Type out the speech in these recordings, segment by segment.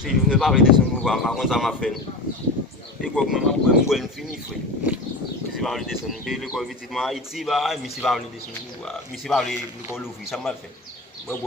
Se yo ne pa de son pouvoir, par contre ça m'a fait. Et quoi même après moi fini frère. Si va de son l'école petite moi Haïti ba, mais si va de son pouvoir, mais si va l'école ouvrir, ça m'a fait. Ouais.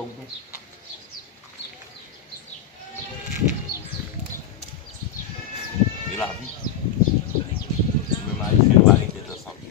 C'est la vie. Même Haïti va arrêter de ensemble.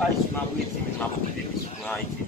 Haïti m'a pris mais m'a pas de mission en Haïti.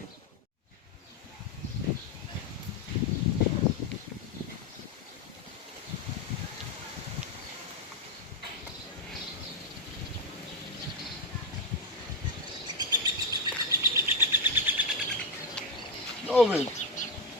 Ô, men,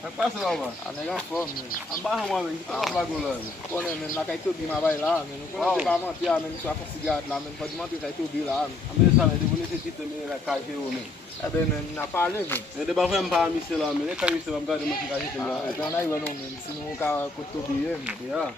tá passando, mano. A nega fome, men. A barra, mano, que tá bagulho, Konen men, la kay Tobi ma bay la, men. Konen se pa manti a, men, sou a konsigat la, men. Pwede manti kay Tobi la, men. a men sa men, de vou necessite men la kaje ou men. Ebe men, na pale, men. Men de ba vem pa mise la men, e ka mise la m gade men ki kaje tem la. Ebe nan yon nou, men. Sinon ka kote Tobi ye, men. Ya.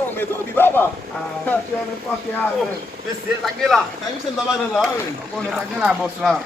Oh, mais Tobi baba. Ah, tu men fok ya, men. Mais c'est ça que là. Ka mise m da bagay la, men. Konen ta gen la boss la.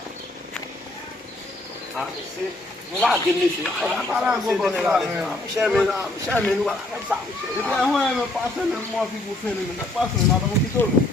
Ah, c'est on va gagner ça. Pala go boss la, men. Chame nous va ça. E pe an wè men pase men mwa fi pou fene men, tak pase men, nan ki to men.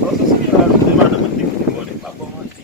Você se vira no tema da manter que pode para comandar.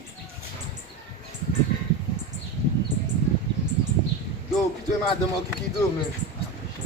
Yo, ki te madame ki kido, men.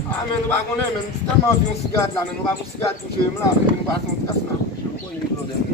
Ah, men, nou ba konen, men. Si telman vi yon sigat la, men. Nou ba kon sigat touche, men la, men. Nou ba son tes la. Eu conheço o problema.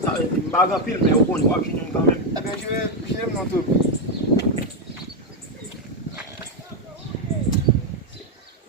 Ça baga pile mais eu connais pas fini quand même. Ebe, jwe nan Tobi.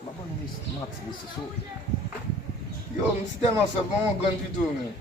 Maman ni Max c'est ça. Yo, men, si telman se bon, gon pito, men.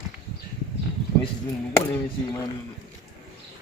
Mais si nous connais ici même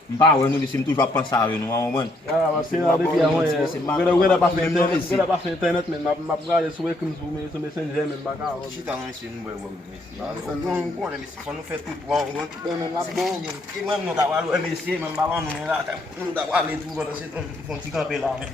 Mpa wè nou disi m toujwa pansa wè nou an wè. Ya, ma se la depi an wè. Wè da pa fe internet men, ma gade sou e koum sou messenger men baka. Si tan nan misi nou wè wè misi. Kon konè misi, kon nou fè tout wè wè. Men, la bon, men. E mwen nou ta wè wè misi, men baban nou men la, nou ta wè lè tout wè se ton fon ti kampe la men.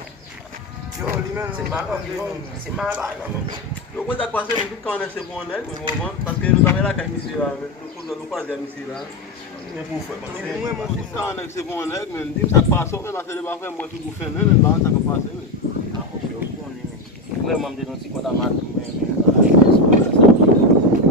Yo, li men, Se baban men, se baban men. Yo kon tak pase men, tout kan ese pou an ek men waman, paske nou tave la ka misi la men, nou kwa zè misi la. Men pou fè, Mwen mwen tout kan an ek se pou an ek men, dim sak pase ou men, ase de ba fè mwen tout pou fè nen, men ba an sak pase men. Mwen mwen de don si konta mat men.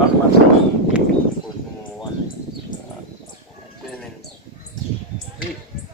Ak mat men.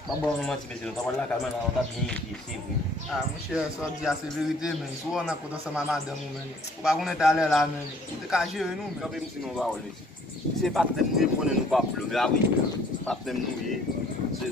Babon nou mati besi, nou ta wè la kamen la, nou ta bin yi si vwe. Ah, mwen chè, so di a se verite, men. Sou an akotan sa mamadem ou, men. Ou ba konen talè la, men. Ou te ka jere nou, men. Kabe msi nou ba wè si. Se patnem nou e pwone nou pa plove a wè. Patnem nou e.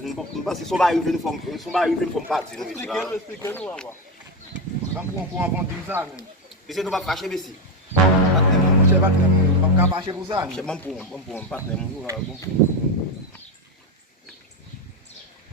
Nou pa si son ba yive nou fòm pati nou e ti la. Explike nou ava. Kan pou an dim sa, men. Besi nou pa fache besi. Mwen chè patnem nou, pa ka fache pou sa, men. Che bon pou, patnem nou bon pou.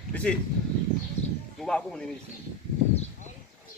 Besi, nou ba konen besi.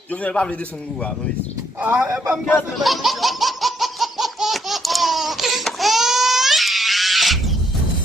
Jo vnen pa vle de son nou a, nou besi. Ah, e pa mwen kese, men.